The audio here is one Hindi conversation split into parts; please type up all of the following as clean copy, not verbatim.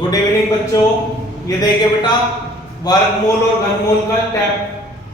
गुड इवनिंग बच्चों। ये देखिए बेटा, वर्गमूल और घनमूल का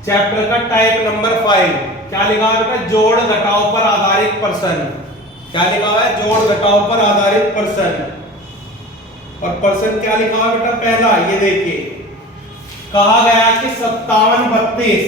चैप्टर का टाइप नंबर 5 क्या लिखा है बेटा? जोड़ घटाव पर आधारित प्रश्न। क्या लिखा हुआ है? जोड़ घटाव पर आधारित प्रश्न। और प्रश्न क्या लिखा हुआ है बेटा? पहला ये देखिए, कहा गया कि 5732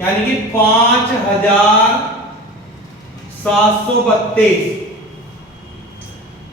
यानी कि 5732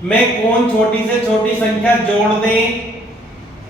में कौन छोटी से छोटी संख्या जोड़ दें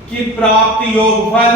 कि प्राप्त योगफल,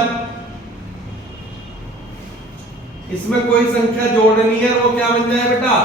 इसमें कोई संख्या जोड़नी है और वो क्या बन जाए बेटा?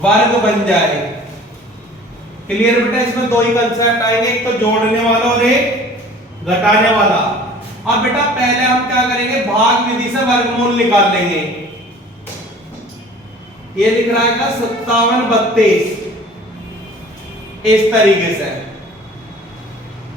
वर्ग बन जाए। क्लियर बेटा? इसमें दो ही कंसेप्ट आएंगे, एक तो जोड़ने वाला और एक घटाने वाला। अब बेटा पहले हम क्या करेंगे? भाग विधि से वर्गमूल निकाल लेंगे। ये लिख रहा है 5732 इस तरीके से।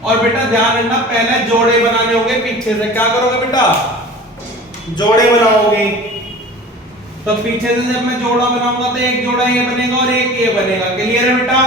और बेटा ध्यान रखना, पहले जोड़े बनाने होंगे पीछे से। क्या करोगे बेटा? जोड़े बनाओगे। तो पीछे से जब मैं जोड़ा बनाऊंगा तो एक जोड़ा ये बनेगा और एक ये बनेगा। क्लियर है बेटा?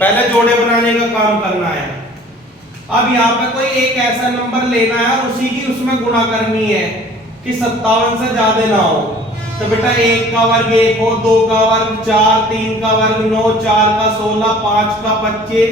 पहले जोड़े बनाने का काम करना है। अब यहाँ पे कोई एक ऐसा नंबर लेना है और उसी की उसमें गुणा करनी है कि 57 से ज्यादा ना हो। तो बेटा 1 का वर्ग 1 हो, 2 का वर्ग 4, 3 का वर्ग 9, 4 का 16, 5 का 25,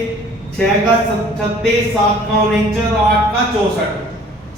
6 का 36, 7 का 49 और 8 का 64।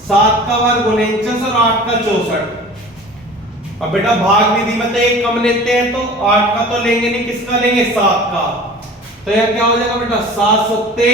7 का वर्ग 49 और 8 का 64। अब बेटा भाग विधि में तो एक कम लेते हैं, तो 8 का तो लेंगे नहीं, किसका लेंगे? 7 का। तो यह क्या हो जाएगा बेटा? 7 सत्ते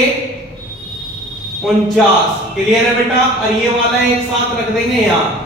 49। क्लियर है बेटा? और ये वाला एक साथ रख देंगे यहाँ।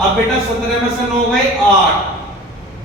अब बेटा 17 में से 9 गए 8।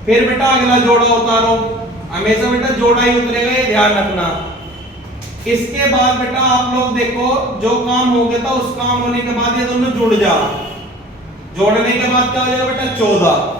फिर बेटा अगला जोड़ा उतारो। हमेशा बेटा जोड़ा ही उतरेगा, ये ध्यान रखना। इसके बाद बेटा आप लोग देखो, जो काम हो गया था उस काम होने के बाद ये दोनों जुड़ जा। जोड़ने के बाद क्या हो जाएगा बेटा? 14।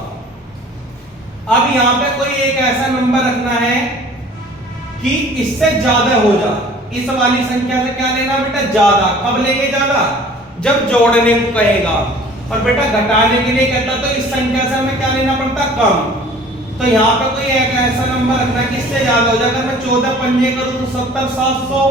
अब यहां पे कोई एक ऐसा नंबर रखना है कि इससे ज्यादा हो जा। इस वाली संख्या से क्या लेना बेटा? ज्यादा। कब लेंगे ज्यादा? जब जोड़ने को कहेगा। और बेटा घटाने के लिए कहता तो इस संख्या से हमें क्या लेना पड़ता? कम। तो यहाँ पे कोई एक ऐसा नंबर रखना है कि इससे ज्यादा हो जाए। अगर मैं 14 पंजे करूं तो 70 700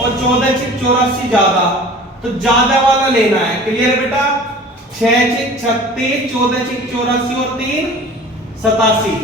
और 14 6 84 ज्यादा, तो ज्यादा वाला लेना है। क्लियर है बेटा? 6 6 36, 14 6 84 और 3 87।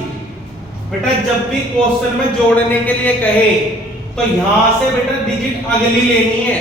बेटा जब भी क्वेश्चन में जोड़ने के लिए कहे तो यहां से बेटा डिजिट अगली लेनी है।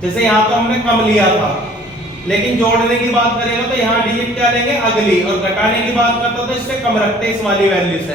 जैसे यहां तो हमने कम लिया था, लेकिन जोड़ने की बात करेगा तो यहां डिजिट क्या लेंगे? अगली। और घटाने की बात करता तो इससे कम रखते हैं, इस वाली वैल्यू से।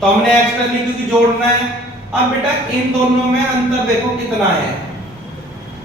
तो हमने एक्स्ट्रा ली क्योंकि जोड़ना है। अब बेटा इन दोनों में अंतर देखो कितना है।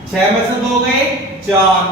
6 में से 2 गए 4,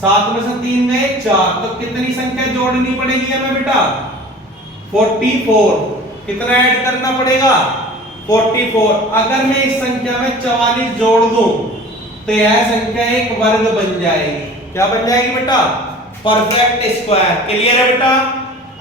7 में से 3 गए 4। तो कितनी संख्या जोड़नी पड़ेगी हमें बेटा? 44। कितना ऐड करना पड़ेगा? 44। अगर मैं इस संख्या में 44 जोड़ दूं तो यह संख्या एक वर्ग बन जाएगी। क्या बन जाएगी बेटा? Perfect square. क्लियर है बेटा?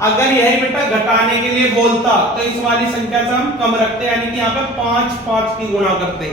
अगर यही बेटा घटाने के लिए बोलता तो इस वाली संख्या से हम कम रखते, यानी कि यहाँ पे 5 5 की गुणा करते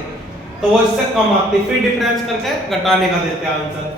तो वो इससे कम आती, फिर डिफरेंस करके घटाने का देते आंसर।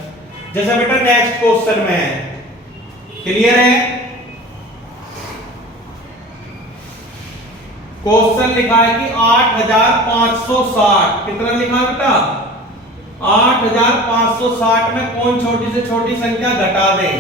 जैसे बेटा नेक्स्ट क्वेश्चन में है। क्लियर है? क्वेश्चन लिखा है कि 8560। कितना लिखा है बेटा? 8560 में कौन छोटी से छोटी संख्या घटा दे।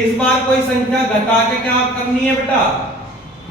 इस बार कोई संख्या घटा के क्या करनी है बेटा?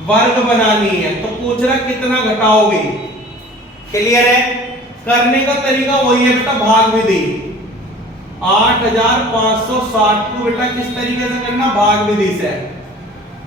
वर्ग बनानी है। तो पूछ रहा कितना घटाओगे। क्लियर है? करने का तरीका वही है बेटा, भाग विधि। 8560 को बेटा किस तरीके से करना? भाग विधि से।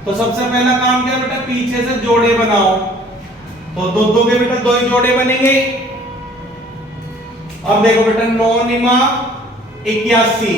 तो सबसे पहला काम क्या बेटा? पीछे से जोड़े बनाओ। तो दो के बेटा 2 ही जोड़े बनेंगे। अब देखो बेटा 9 निमा 81,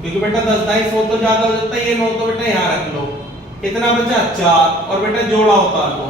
क्योंकि बेटा 10 22 हो तो ज्यादा हो जाता है। ये 9 तो बेटा यहां रख लो। कितना बचा? 4। और बेटा जोड़ा उतार लो।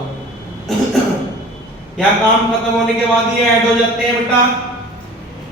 यहां काम खत्म होने के बाद ये ऐड हो जाते हैं बेटा।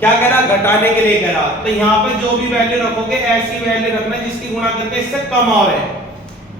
क्या करा? घटाने के लिए करा। तो यहाँ पे जो भी वैल्यू रखोगे ऐसी वैल्यू रखना जिसकी गुणा करके इससे कम आवे,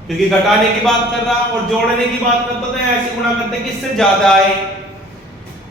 क्योंकि घटाने की बात कर रहा और जोड़ने की बात करता तो ऐसी गुणा करते कि इससे ज्यादा आए।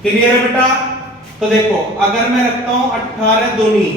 क्लियर है बेटा? तो देखो अगर मैं रखता हूं 18 दूनी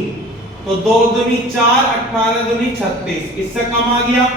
तो 2 दूनी 4, 18 दूनी 36, इससे कम आ गया।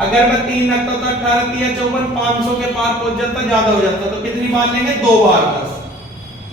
अगर मैं 3 रखता तो 18 3 54, 500 के पार पहुंच जाता, ज्यादा हो जाता। तो कितनी बार लेंगे? 2 बार बस।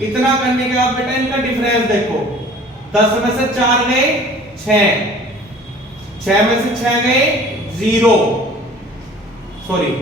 इतना करने के बाद बेटा इनका डिफरेंस देखो, 10 में से 4 गए 6, 6 में से 6 गए 0, सॉरी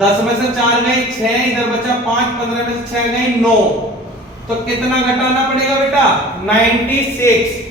10 में से 4 गए 6, इधर बचा 5, 15 में से 6 गए 9, तो कितना घटाना पड़ेगा बेटा 96।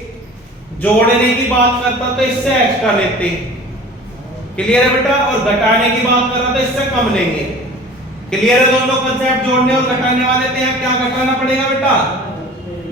जोड़ने की बात करता तो इससे एक्स्ट्रा लेते, क्लियर है बेटा, और घटाने की बात कर रहा तो इससे कम लेंगे। क्लियर है दोनों कांसेप्ट, जोड़ने और घटाने वाले, तो यहाँ क्या घटाना पड़ेगा बेटा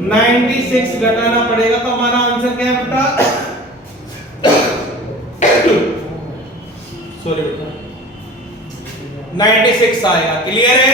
96 घटाना पड़ेगा। तो हमारा आंसर क्या है बेटा सॉरी बेटा 96 आएगा। क्लियर है?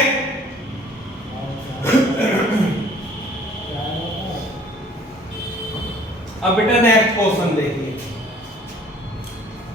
अब बेटा नेक्स्ट क्वेश्चन देखिए,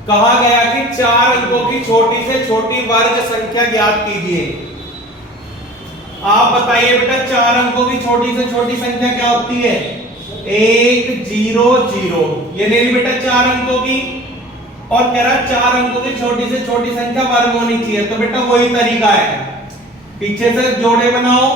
कहा गया कि 4 अंकों की छोटी से छोटी वर्ग संख्या ज्ञात कीजिए। आप बताइए बेटा 4 अंकों की छोटी से छोटी संख्या क्या होती है 1 0 0, ये ले ली बेटा 4 अंकों की, और कह रहा 4 अंकों की छोटी से छोटी संख्या वर्ग होनी चाहिए। तो बेटा वही तरीका है, पीछे से जोड़े बनाओ।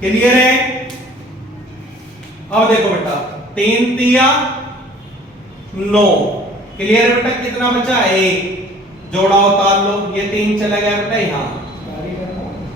क्लियर है? अब देखो बेटा 3 तिया 9, क्लियर है बेटा, कितना बचा 1, जोड़ा उतार लो, ये 3 चला गया बेटा यहाँ।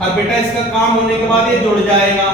अब बेटा इसका काम होने के बाद ये जुड़ जाएगा।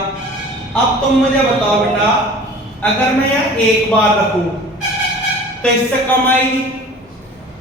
अब तुम मुझे बताओ बेटा, अगर मैं यहाँ एक बार रखूं तो इससे कम आएगी,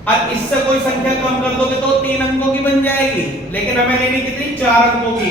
और इससे कोई संख्या कम कर दोगे तो 3 अंकों की बन जाएगी, लेकिन हमें लेनी कितनी 4 अंकों की,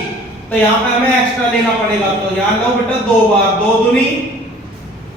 तो यहाँ पे हमें एक्स्ट्रा लेना पड़ेगा। तो यहाँ लो बेटा 2 बार, 2 दूनी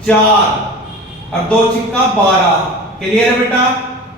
4 और 2 छिक्का 12। क्लियर है बेटा?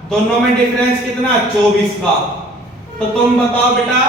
दोनों में डिफरेंस कितना 24 का। तो तुम बताओ बेटा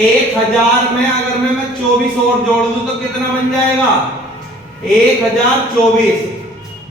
1000 में अगर मैं 24 और जोड़ दूं तो कितना बन जाएगा 1024,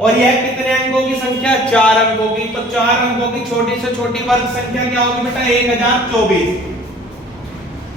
और यह कितने अंकों की संख्या 4 अंकों की। तो 4 अंकों की छोटी से छोटी वर्ग संख्या क्या होगी बेटा 1024।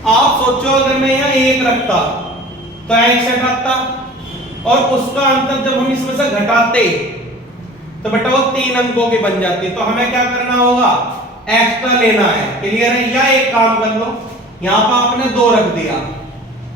आप सोचो अगर मैं यहाँ 1 रखता तो 61 रखता, और उसका अंतर जब हम इसमें से घटाते तो बेटा वो 3 अंकों की बन जाती है। तो हमें क्या करना होगा एक्स्ट्रा लेना है। क्लियर है? या एक काम कर लो, यहाँ पर आपने 2 रख दिया,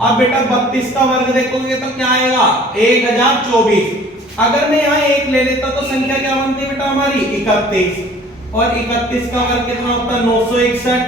अब बेटा 32 का वर्ग देखोगे तो क्या आएगा 1024। अगर मैं यहाँ 1 ले लेता तो संख्या क्या बनती है बेटा हमारी 31, और 31 का वर्ग कितना होता है 961।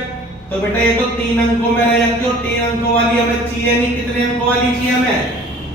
तो बेटा ये तो 3 अंकों में रह जाती है, और 3 अंकों वाली हमें चाहिए नहीं, कितने अंकों वाली चाहिए हमें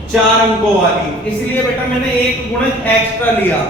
4 अंकों वाली। इसलिए बेटा मैंने एक गुणज एक्स्ट्रा लिया,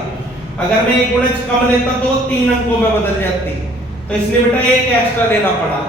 अगर मैं एक गुणज कम लेता तो 3 अंकों में बदल जाती, तो इसलिए बेटा एक एक्स्ट्रा लेना पड़ा।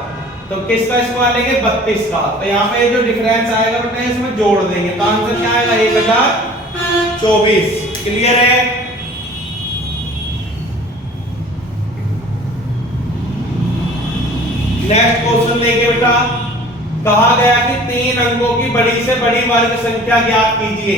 तो किसका इसको लेंगे 32 का, तो यहाँ पे जो डिफरेंस आएगा बेटा इसमें जोड़ देंगे, तो आंसर क्या आएगा 1024। क्लियर है? नेक्स्ट क्वेश्चन देखिए बेटा, कहा गया कि 3 अंकों की बड़ी से बड़ी वर्ग संख्या ज्ञात कीजिए।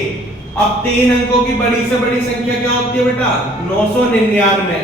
अब 3 अंकों की बड़ी से बड़ी संख्या क्या होती है बेटा 999।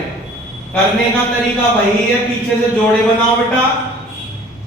करने का तरीका वही है, पीछे से जोड़े बनाओ बेटा।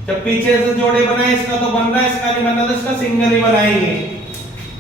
जब पीछे से जोड़े बनाए, इसका तो बन रहा है, इसका नहीं बन रहा, तो इसका सिंगल ही बनाएंगे।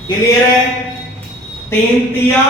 क्लियर है? 3 तिया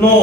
9,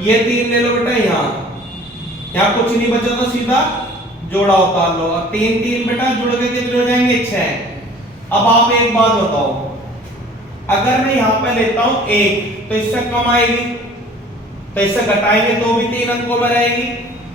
ये 3 ले लो बेटा, यहाँ कुछ नहीं बचा तो सीधा जोड़ा उतार लो। अब 3 3 बेटा जुड़ के कितने हो जाएंगे 6। अब आप एक बात बताओ, अगर मैं यहाँ पे लेता हूं 1 तो इससे कम आएगी, तो इससे घटाएंगे तो भी 3 अंकों में रहेगी।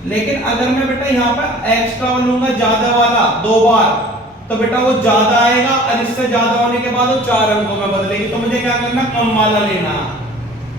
लेकिन अगर मैं बेटा यहाँ पे एक्स्ट्रा लूंगा ज्यादा वाला 2 बार, तो बेटा वो ज्यादा आएगा, और इससे ज्यादा होने के बाद वो 4 अंकों में बदलेगी। तो मुझे क्या करना कम वाला लेना,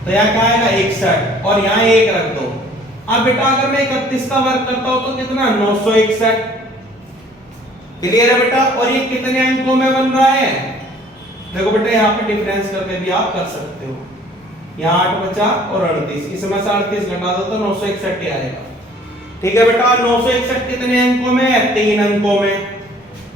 तो यहाँ क्या आएगा 61, और यहाँ 1 रख दो। अब बेटा अगर मैं 31 का वर्ग करता हूं तो कितना 961। क्लियर है बेटा? और ये कितने अंकों में बन रहा है देखो बेटा, यहाँ पे डिफरेंस करके भी आप कर सकते हो। यहाँ 8 बचा और 38, इसमें से 38 घटा दो तो 961 ही आएगा। ठीक है बेटा? 961 कितने अंकों में है 3 अंकों में।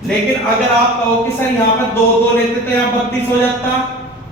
लेकिन अगर आप कहो कि सर यहाँ पे 2 2 लेते तो यहाँ 32 हो जाता,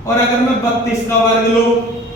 और अगर मैं 32 का वर्ग लूं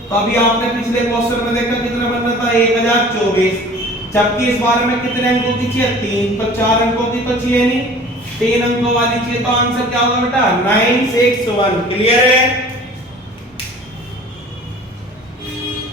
तो अभी आपने पिछले क्वेश्चन में देखा कितना बन रहा था 1024, जबकि इस बार में कितने अंकों की चाहिए 3, तो 4 अंकों की तो चाहिए नहीं, 3 अंकों वाली चाहिए। तो आंसर क्या होगा बेटा 961। क्लियर है?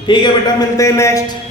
ठीक है बेटा, मिलते हैं नेक्स्ट।